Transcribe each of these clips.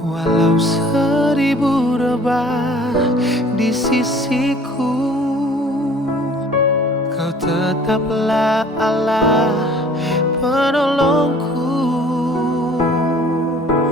Walau 1000 rebah di sisiku, Kau tetaplah Allah penolongku.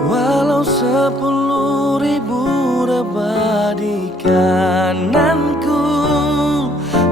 Walau 10.000 rebah di kananku,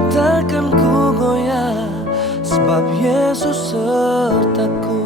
takkan ku goyah, sebab Yesus sertaku.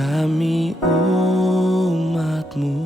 Kami umat-Mu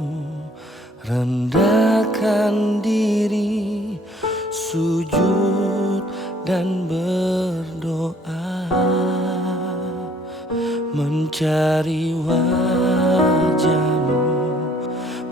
rendahkan diri, sujud dan berdoa, mencari wajah-Mu,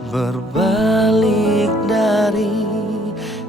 berbalik dari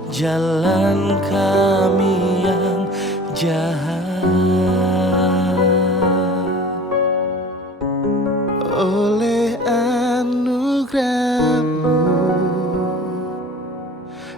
jalan kami yang jahat. Oleh anugerah-Mu,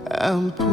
ampunilah.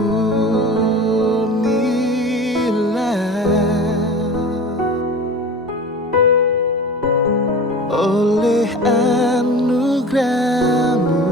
Oleh anugerah-Mu,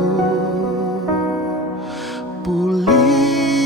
pulihkanlah.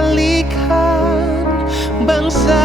Kembalikan bangsa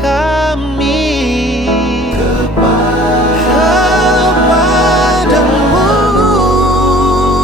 kami kepadamu,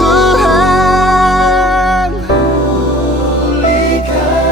Tuhan. Pulihkan.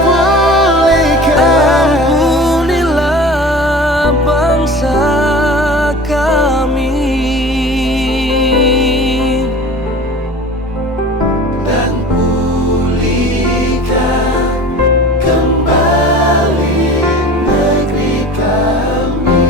Ampunilah bangsa kami Dan pulihkan kembali negeri kami.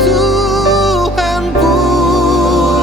Tuhan pulihkan,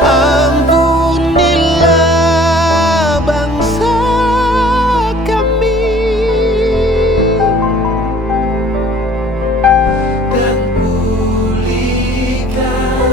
ampunilah bangsa kami. Dan pulihkan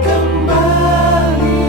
kembali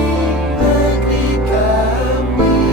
negeri kami.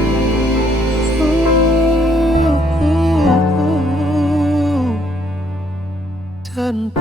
Dan